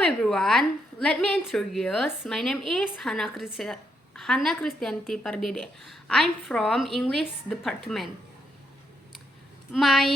Hello everyone, let me introduce. My name is Hana Kristianti Pardede. I'm from English department. My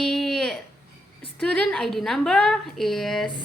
student ID number is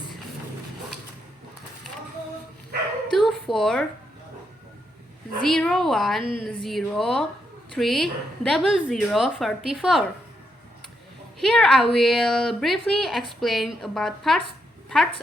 2401030044. Here I will briefly explain about parts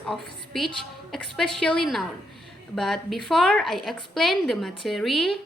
of speech, especially noun. But before I explain the material,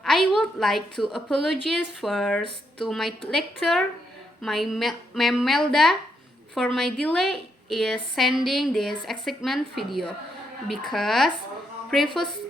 I would like to apologize first to my lecturer, my Ma'am Melda, for my delay in sending this excitement video because previously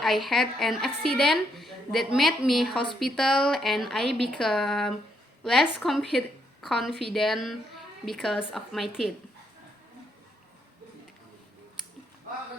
I had an accident that made me hospital and I become less confident because of my teeth.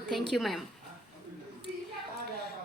Thank you, ma'am.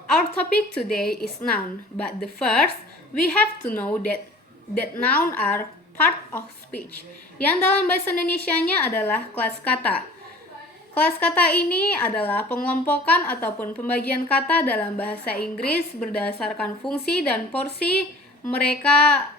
Our topic today is noun, but the first we have to know that noun are part of speech. Yang dalam bahasa Indonesianya adalah kelas kata. Kelas kata ini adalah pengelompokan ataupun pembagian kata dalam bahasa Inggris berdasarkan fungsi dan porsi mereka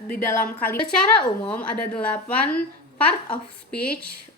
di dalam kalimat. Secara umum ada 8 part of speech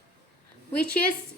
which is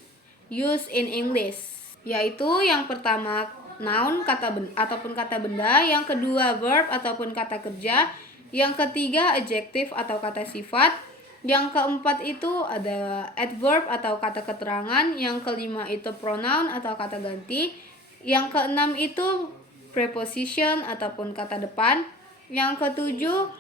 used in English, yaitu yang pertama noun ataupun kata benda, yang kedua verb ataupun kata kerja, yang ketiga adjective atau kata sifat, yang keempat itu ada adverb atau kata keterangan, yang kelima itu pronoun atau kata ganti, yang keenam itu preposition ataupun kata depan, yang ketujuh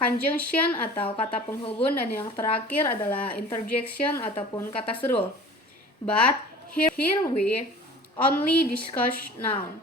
conjunction atau kata penghubung, dan yang terakhir adalah interjection ataupun kata seru. But here we only discuss noun.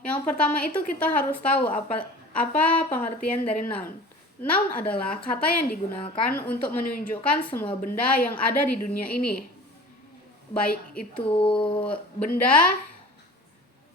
Yang pertama itu kita harus tahu apa pengertian dari noun. Noun adalah kata yang digunakan untuk menunjukkan semua benda yang ada di dunia ini, baik itu benda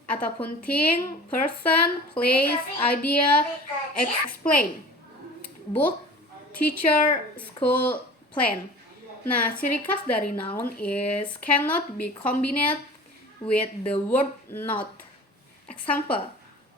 ataupun thing, person, place, idea, explain, book, teacher, school, plan. Nah, ciri khas dari noun is cannot be combined with the word not. Example,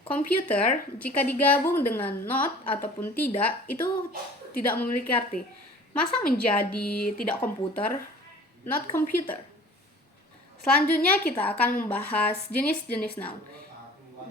computer jika digabung dengan not ataupun tidak itu tidak memiliki arti. Masa menjadi tidak komputer, not computer. Selanjutnya kita akan membahas jenis-jenis noun.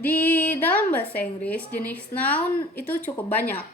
Di dalam bahasa Inggris jenis noun itu cukup banyak.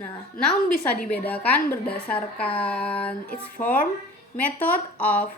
Nah, noun bisa dibedakan berdasarkan its form, method of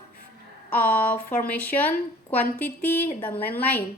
formation, quantity, dan lain-lain.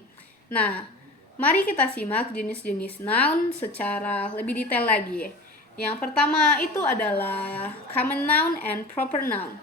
Nah, mari kita simak jenis-jenis noun secara lebih detail lagi. Yang pertama itu adalah common noun and proper noun.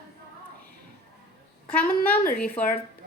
Common noun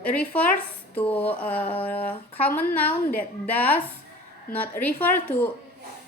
refers to a common noun that does not refer to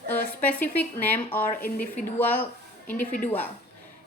a specific name or individual.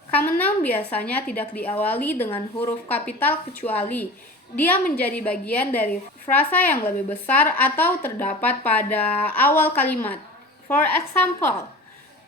Common noun biasanya tidak diawali dengan huruf kapital kecuali dia menjadi bagian dari frasa yang lebih besar atau terdapat pada awal kalimat. For example,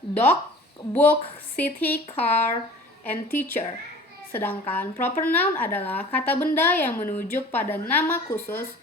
dog, book, city, car, and teacher. Sedangkan proper noun adalah kata benda yang menunjuk pada nama khusus,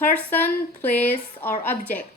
person, place, or object.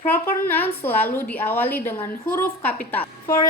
Proper noun selalu diawali dengan huruf kapital. For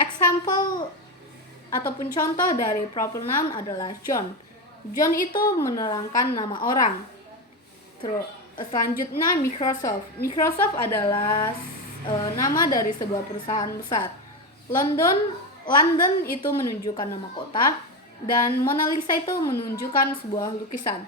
example ataupun contoh dari proper noun adalah John. John itu menerangkan nama orang. Terus selanjutnya Microsoft. Microsoft adalah nama dari sebuah perusahaan besar. London itu menunjukkan nama kota, dan Mona Lisa itu menunjukkan sebuah lukisan.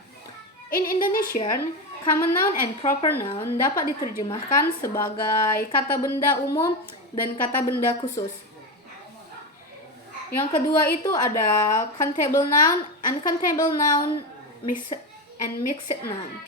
In Indonesian, common noun and proper noun dapat diterjemahkan sebagai kata benda umum dan kata benda khusus. Yang kedua itu ada countable noun, uncountable noun, mixed noun.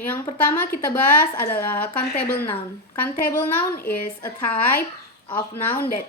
Yang pertama kita bahas adalah countable noun. Countable noun is a type of noun that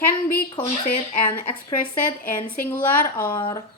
can be counted and expressed in singular or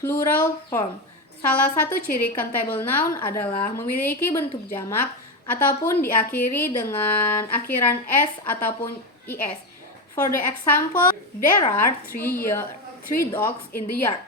plural form. Salah satu ciri countable noun adalah memiliki bentuk jamak ataupun diakhiri dengan akhiran s ataupun is. For the example, there are three dogs in the yard.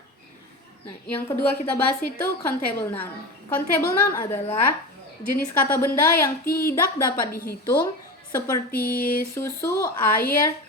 Nah, yang kedua kita bahas itu countable noun. Countable noun adalah jenis kata benda yang tidak dapat dihitung seperti susu, air,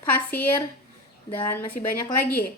pasir, dan masih banyak lagi.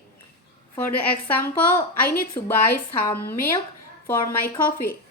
For the example, I need to buy some milk for my coffee.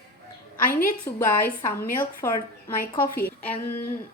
I need to buy some milk for my coffee. Dan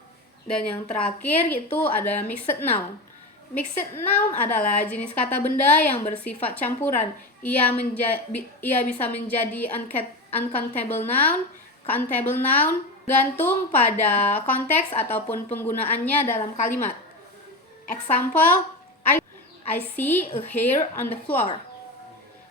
yang terakhir itu ada mixed noun. Mixed noun adalah jenis kata benda yang bersifat campuran. Ia bisa menjadi uncountable noun, countable noun, gantung pada konteks ataupun penggunaannya dalam kalimat. Example, I see a hair on the floor.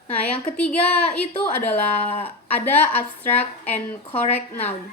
Nah, yang ketiga itu adalah ada abstract and correct noun.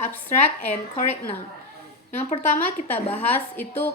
Abstract and correct noun. Yang pertama kita bahas itu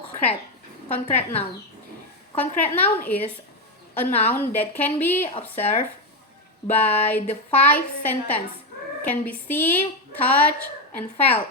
concrete noun. Concrete noun is a noun that can be observed by the five senses. Can be seen, touched, and felt.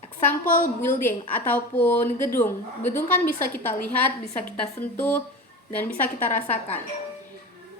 Example, building ataupun gedung. Gedung kan bisa kita lihat, bisa kita sentuh, dan bisa kita rasakan.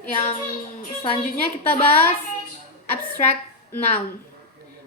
Yang selanjutnya kita bahas abstract noun.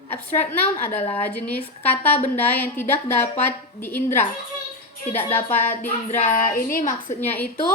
Abstract noun adalah jenis kata benda yang tidak dapat diindra. Tidak dapat diindra ini maksudnya itu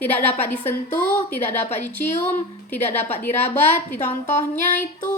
tidak dapat disentuh, tidak dapat dicium, tidak dapat diraba. Contohnya itu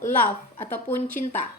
love ataupun cinta.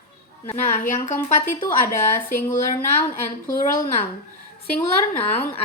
Nah, yang keempat itu ada singular noun and plural noun. Singular noun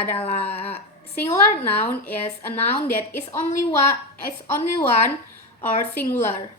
is a noun that is only one or singular.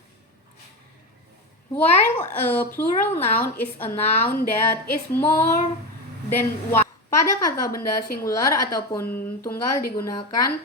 While a plural noun is a noun that is more than one. Pada kata benda singular ataupun tunggal digunakan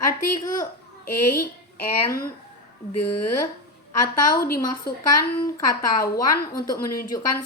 artikel a, and, the, atau dimasukkan kata one untuk menunjukkan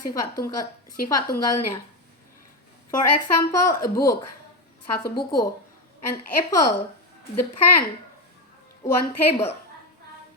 sifat tunggalnya. For example, a book, satu buku, an apple, the pen, one table.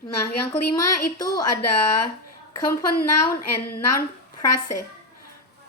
Nah, yang kelima itu ada compound noun and noun phrase.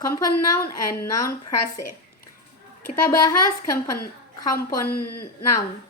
Compound noun and noun phrase. Kita bahas compound noun.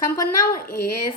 Compound noun is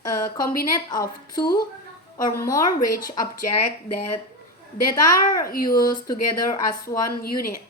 a combination of two or more rich objects that are used together as one unit.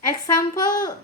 Example,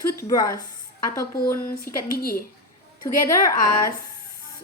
toothbrush ataupun sikat gigi, together as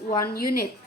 one unit.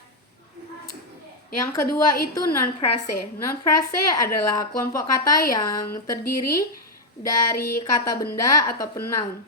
Yang kedua itu noun phrase. Noun phrase adalah kelompok kata yang terdiri dari kata benda ataupun noun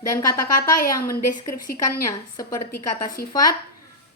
dan kata-kata yang mendeskripsikannya seperti kata sifat,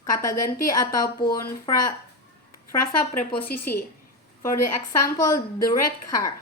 kata ganti ataupun frasa preposisi. For the example, the red car.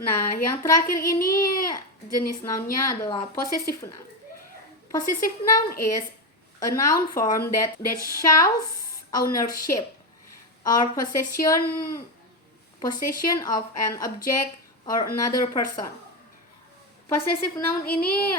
Nah, yang terakhir ini jenis nounnya adalah possessive noun. Possessive noun is a noun form that shows ownership or possession of an object or another person. Possessive noun ini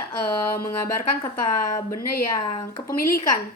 mengabarkan kata benda yang kepemilikan.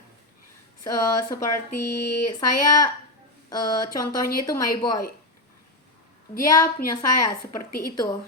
Seperti saya, contohnya itu my boy. Dia punya saya, seperti itu.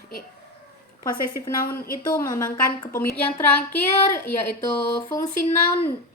Possessive noun itu melambangkan kepemilikan. Yang terakhir yaitu fungsi noun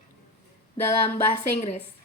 dalam bahasa Inggris.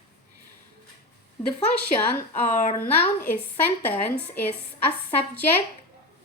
The function or noun is sentence is a subject,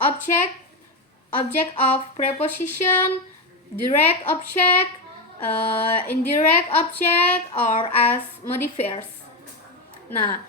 object of preposition, direct object, indirect object, or as modifiers. Nah,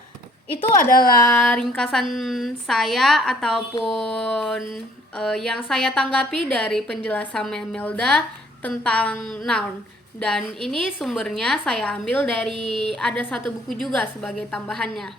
itu adalah ringkasan saya ataupun yang saya tanggapi dari penjelasan Melda tentang noun. Dan ini sumbernya saya ambil dari ada satu buku juga sebagai tambahannya.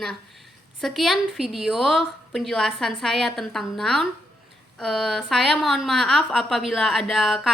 Nah, sekian video penjelasan saya tentang noun. Saya mohon maaf apabila ada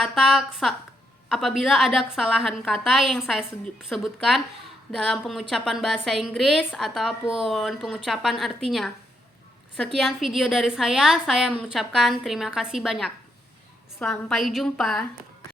kesalahan kata yang saya sebutkan dalam pengucapan bahasa Inggris ataupun pengucapan artinya. Sekian video dari saya mengucapkan terima kasih banyak. Sampai jumpa.